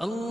اللہ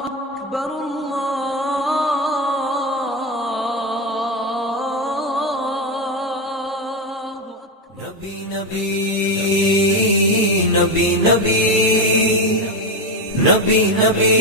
اکبر اللہ نبی نبی نبی نبی نبی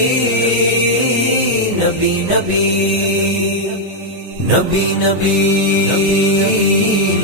نبی نبی نبی نبی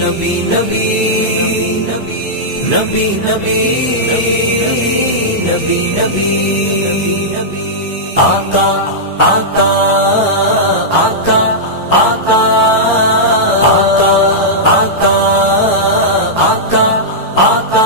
نبی نبی نبی نبی نبی نبی نبی آقا آقا آقا آقا آقا آقا آقا آقا آقا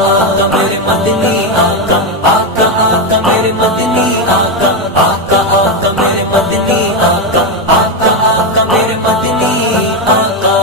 آقا میرے مدنی آقا آقا آقا میرے مدنی آقا آقا آقا میرے مدنی آقا آقا آقا میرے مدنی آقا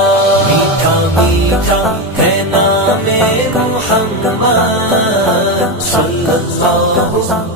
میٹھا میٹھا ہے نام محمد صلی اللہ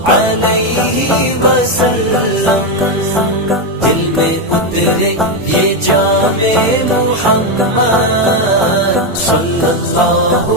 علیہ وسلم دل میں اترے یہ جام محمد صلی اللہ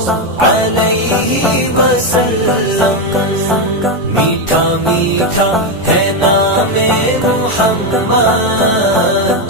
علیہ وسلم میٹھا میٹھا ہے نام محمد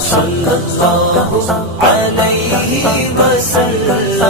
صلی اللہ علیہ وسلم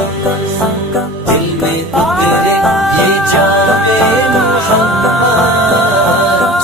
دل میں اترے یہ جام محمد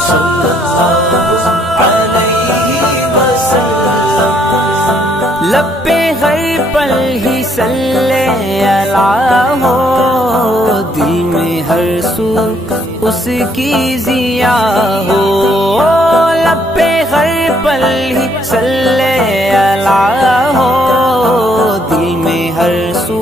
صلی اللہ علیہ وسلم لب پہ ہر پل ہی صلی اللہ ہو دل میں ہر سو اس کی ضیا ہو لب پہ ہر پل ہی صلی اللہ ہو دل میں ہر سو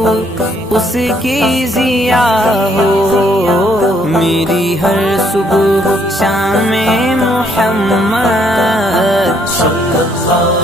اس کی ضیا ہو میری ہر صبح شام محمد صلی اللہ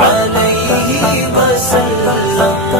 علیہ وسلم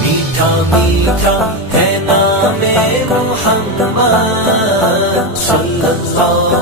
میٹھا میٹھا ہے نام محمد صلی اللہ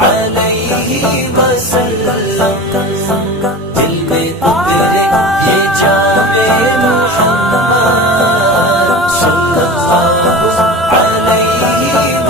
علیہ وسلم دل میں اترے یہ جام محمد صلی اللہ علیہ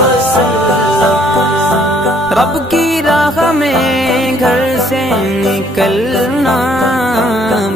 وسلم رب کی راہ میں گھر سے نکلنا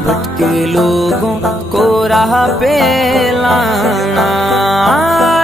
بھٹکے لوگوں کو راہ پہ لانا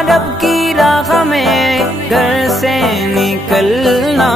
رب کی راہ میں گھر سے نکلنا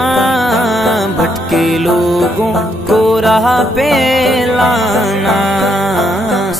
بھٹکے لوگوں کو راہ پہ لانا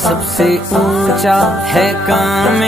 سب سے اونچا ہے کام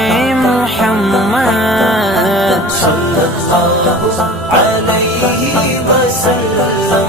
محمد صلی اللہ علیہ وسلم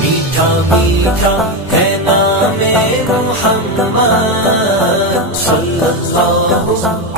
میٹھا میٹھا ہے نام محمد صلی اللہ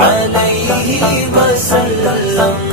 علیہ وسلم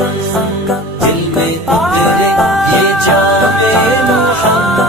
دل میں اترے یہ جام محمد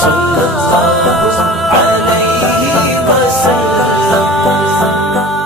صلی اللہ علیہ وسلم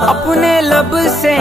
اپنے لب سے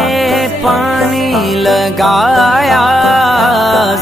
پانی لگایا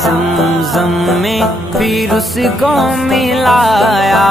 زمزم میں پھر اس کو ملایا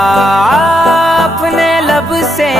اپنے لب سے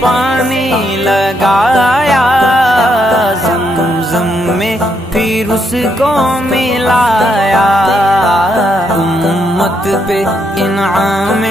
پانی لگایا زمزم میں پھر اس کو ملایا امت پہ انعام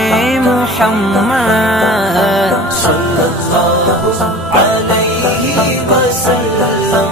محمد صلی اللہ علیہ وسلم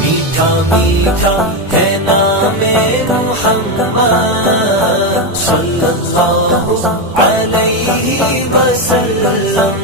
میٹھا میٹھا ہے نام محمد صلی اللہ علیہ وسلم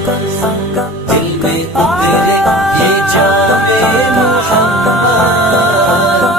دل میں اترے یہ جام محمد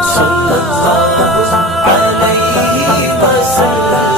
صلی اللہ علیہ وسلم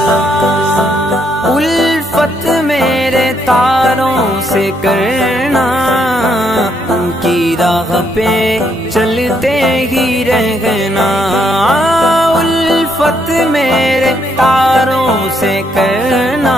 الفت میرے تاروں سے کرنا ان کی راہ پہ چلتے ہی رہنا الفت میرے تاروں سے کرنا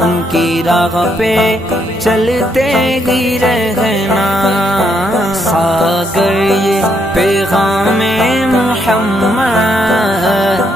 ان کی راہ پہ چلتے ہی رہنا ساگر یہ پیغام محمد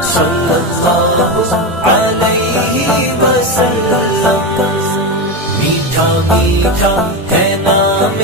صلی اللہ علیہ وسلم میٹھا میٹھا ہے نام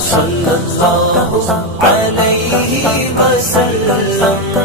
صلی اللہ علیہ وسلم